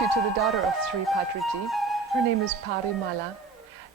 you to the daughter of Sri Patriji. Her name is Parimala,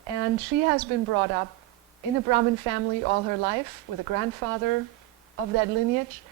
and she has been brought up in a Brahmin family all her life with a grandfather of that lineage,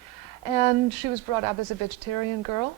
and she was brought up as a vegetarian girl.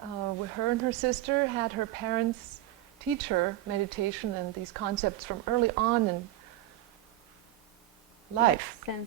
Her and her sister had her parents teach her meditation and these concepts from early on in life. Yes,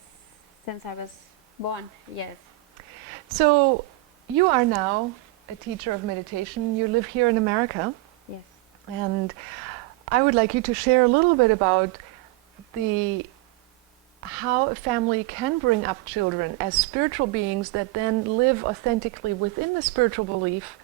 since I was born, yes. So you are now a teacher of meditation. You live here in America. Yes. And I would like you to share a little bit about how a family can bring up children as spiritual beings that then live authentically within the spiritual belief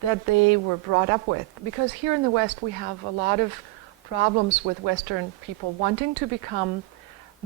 that they were brought up with. Because here in the West we have a lot of problems with Western people wanting to become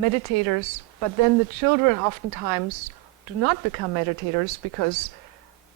meditators, but then the children oftentimes do not become meditators because,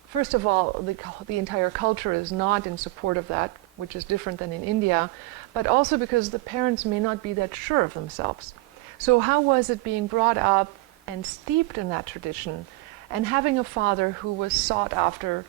first of all, the entire culture is not in support of that, which is different than in India, but also because the parents may not be that sure of themselves. So how was it being brought up and steeped in that tradition and having a father who was sought after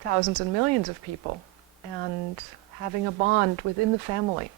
thousands and millions of people and having a bond within the family?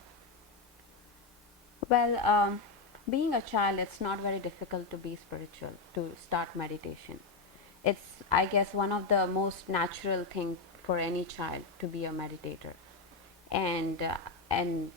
Well, being a child, it's not very difficult to be spiritual, to start meditation. It's, I guess, one of the most natural things for any child to be a meditator. And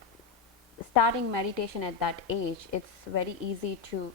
starting meditation at that age, it's very easy to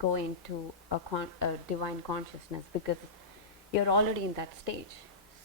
go into a divine consciousness because you're already in that stage.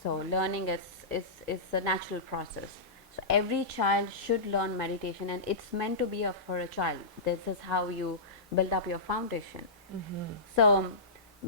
So learning is a natural process. So every child should learn meditation, and it's meant to be for a child. This is how you build up your foundation. Mm-hmm. So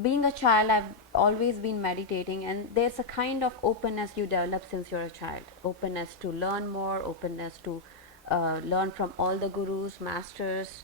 being a child, I've always been meditating, and there's a kind of openness you develop since you're a child. Openness to learn more, openness to learn from all the gurus, masters.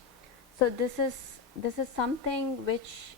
So this is something which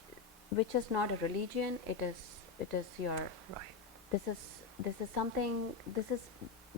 is not a religion. It is your Right. This is something. This is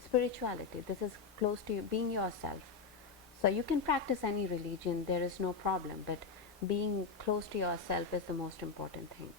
spirituality. This is close to you, being yourself. So you can practice any religion. There is no problem, but being close to yourself is the most important thing,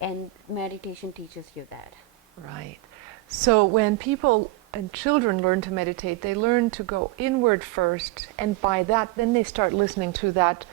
and meditation teaches you that. Right. So when people and children learn to meditate, they learn to go inward first, and by that then they start listening to that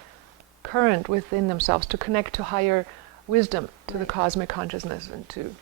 current within themselves to connect to higher wisdom, to the cosmic consciousness, and to...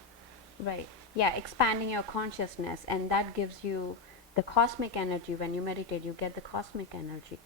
Right. Yeah, expanding your consciousness, and that gives you the cosmic energy. When you meditate, you get the cosmic energy.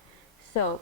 So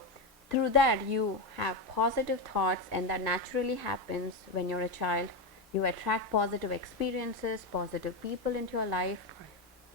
through that you have positive thoughts, and that naturally happens when you're a child. You attract positive experiences, positive people into your life,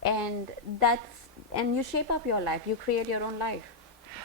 and you shape up your life. You create your own life.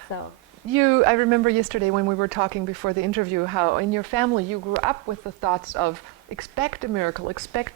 So I remember yesterday when we were talking before the interview how in your family you grew up with the thoughts of expect a miracle, expect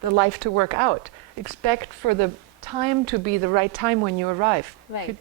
the life to work out, expect for the time to be the right time when you arrive. Right.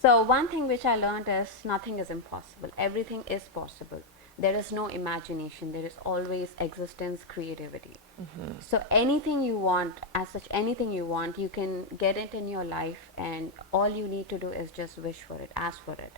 So one thing which I learned is nothing is impossible. Everything is possible. There is no imagination. There is always existence, creativity. Mm-hmm. So anything you want, as such, anything you want, you can get it in your life, and all you need to do is just wish for it, ask for it.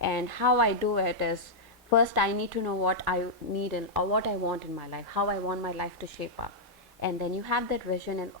And how I do it is, first I need to know what I need or what I want in my life, how I want my life to shape up. And then you have that vision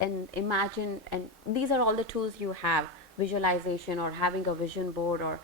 and imagine, and these are all the tools you have, visualization or having a vision board, or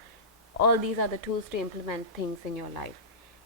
all these are the tools to implement things in your life.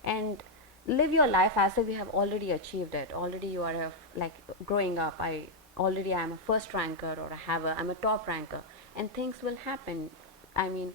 And live your life as if you have already achieved it. Already you are like growing up, I am a first ranker, or I'm a top ranker, and things will happen. I mean,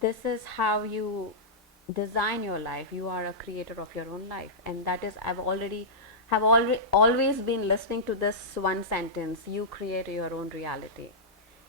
this is how you design your life. You are a creator of your own life, and that is, I've always been listening to this one sentence: you create your own reality.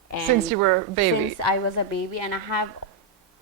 And since you were a baby? Since I was a baby, and I have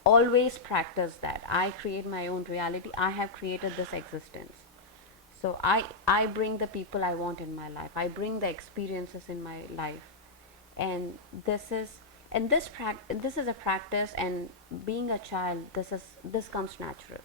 always practiced that. I create my own reality. I have created this existence. So I bring the people I want in my life. I bring the experiences in my life, and this is a practice. And being a child, this comes natural.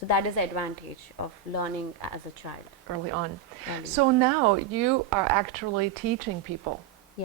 So that is the advantage of learning as a child. Early on. So now you are actually teaching people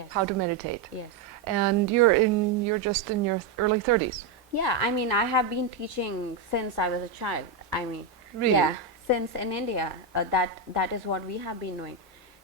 how to meditate. Yes. And you're just in your early 30s. Yeah, I mean, I have been teaching since I was a child. I mean, really? Yeah, since in India, that is what we have been doing.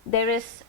There is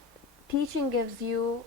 teaching gives you,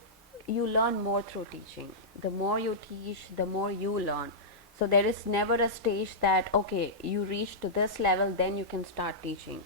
you learn more through teaching. The more you teach, the more you learn. So there is never a stage that, okay, you reach to this level, then you can start teaching.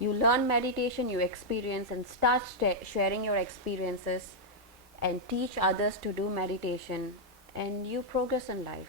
You learn meditation, you experience, and start sharing your experiences and teach others to do meditation, and you progress in life.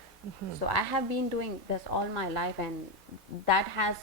So I have been doing this all my life, and that has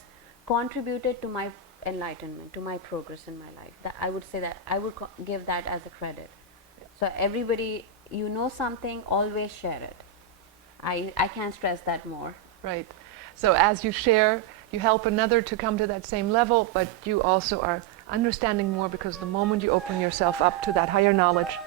contributed to my enlightenment, to my progress in my life. That I would say that I would give that as a credit. So everybody, you know something, always share it. I can't stress that more. Right. So as you share, you help another to come to that same level, but you also are understanding more, because the moment you open yourself up to that higher knowledge,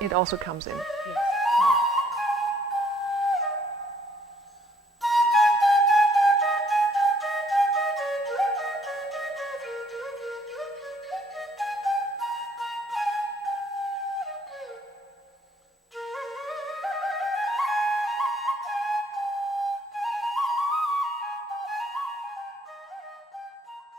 it also comes in. Yes.